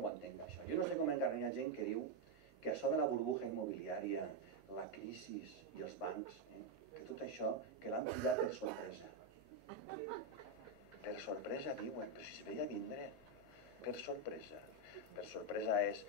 no ho entenc, això. Jo no sé com encara hi ha gent que diu que això de la burbuja immobiliària, la crisi i els bancs, que tot això, que l'han pillat per sorpresa. Per sorpresa, diuen, però si es veia vindre. Per sorpresa. Per sorpresa és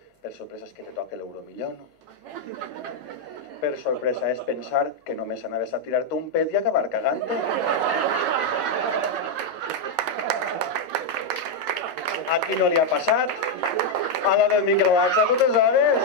que te toca l'euromillón. Per sorpresa és pensar que només anaves a tirar-te un pet i acabar cagant-te. A qui no li ha passat? A la del microondes, tu te sabes?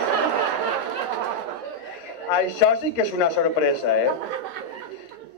Això sí que és una sorpresa,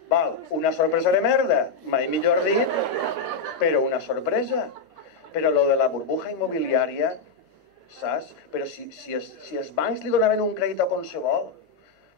Val, una sorpresa de merda, mai millor dit, però una sorpresa. Però lo de la burbuja immobiliària, saps? Però si els bancs li donaven un crèdit a qualsevol,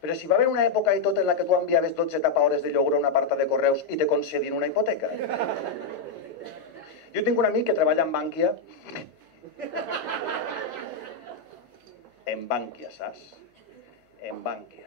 però si va haver una època i tot en la que tu enviaves 12 tapahores de lloguer a una parta de correus i te concedien una hipoteca. Jo tinc un amic que treballa en Bànquia. En Bànquia, saps? En Bànquia.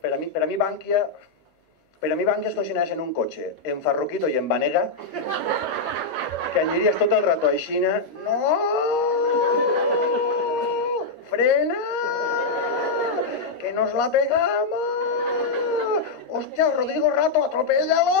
Per a mi Bànquia és com si anés en un cotxe, en Farruquito i en Vanega, que anirías tot el rato aixina. No! Frena! Que nos la pegamos! Hòstia, Rodrigo Rato, atropéllalo!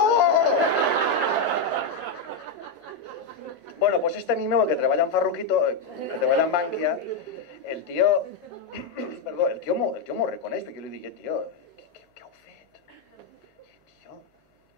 Bueno, pues este amic meu que treballa en Farruquito, que treballa en Bànquia, el tio m'ho reconeix, perquè jo li dic, tio, què heu fet? Tio,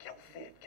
què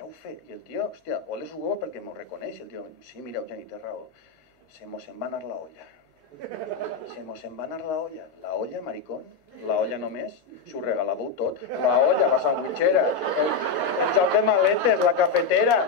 heu fet? I el tio, hòstia, ole su huevo perquè m'ho reconeix. El tio, sí, mira, Eugeni, té raó, se mos en va anar la olla. Se mos en va anar la olla. La olla, maricón? La olla només? S'ho regalàveu tot. La olla, la sandwichera, el joc de maletes, la cafetera.